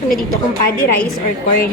ano dito, kung paddy rice or corn.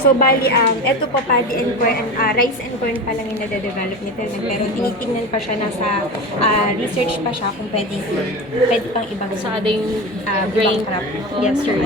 So, bali, eto po, paddy and corn, rice and corn pa lang yung nade-develop ni Telmen. Pero tinitingnan pa siya, nasa research pa siya kung pwede pang ibang Sa ating grain grain. crop. Yes, sir.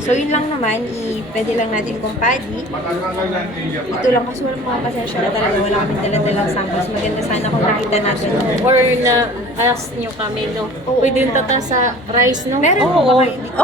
So, yun lang naman, pwede lang natin kung paddy. Ito lang kasi walang mga pasensya na talaga, wala kaming dala-dalang samples. Maganda sana kung nakita natin. Or na-ask nyo kami, no? Oo, Pwede nga. tata sa rice, no? Meron po ba kayo dito?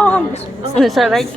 Sa right?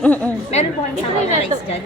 Meron po kayong sama rice dyan?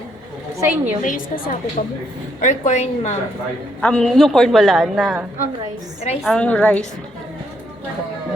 Sa inyo? May use kasi ako pa ba? Or corn, ma'am? Yung corn wala na. Ang rice. Rice, Ang ma'am. rice,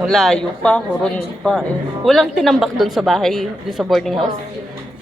layo pa, huron pa eh. Walang tinambak doon sa bahay, doon sa boarding house.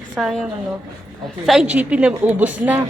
Sayang ano. Sa IGP na ubos na.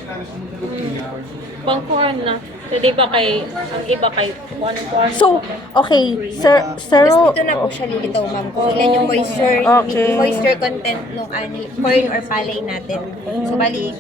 Pangkuhan na. So, di ba ang iba kay kuhan. So, okay, sir, Tapos dito na po siya lilitaw, ma'am. Kung ilan yung Okay. moisture content ng corn or palay natin. So, bali,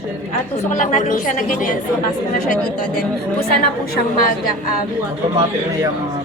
tusok lang natin siya na ganyan. So, pasok na siya dito. Then, kusa na po siyang Automatic na yung mga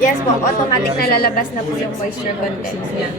yes po, automatic na lalabas na po yung moisture content niya.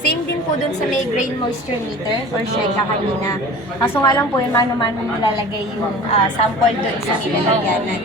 Same din po dun sa may grain moisture meter or Sheka kanina. Kaso nga lang po yung mano-mano nilalagay yung sample doon sa nilalagyanan.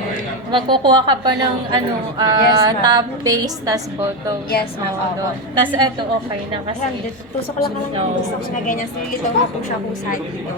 Magkukuha ka pa ng Yes, ma'am. top, base, tas bottom. Yes, ma'am. Opo. Tas eto, okay na Ayan, kasi. tusok lang naman yung tusok na ganyan. So, lilitaw mo po siya kung saan dito.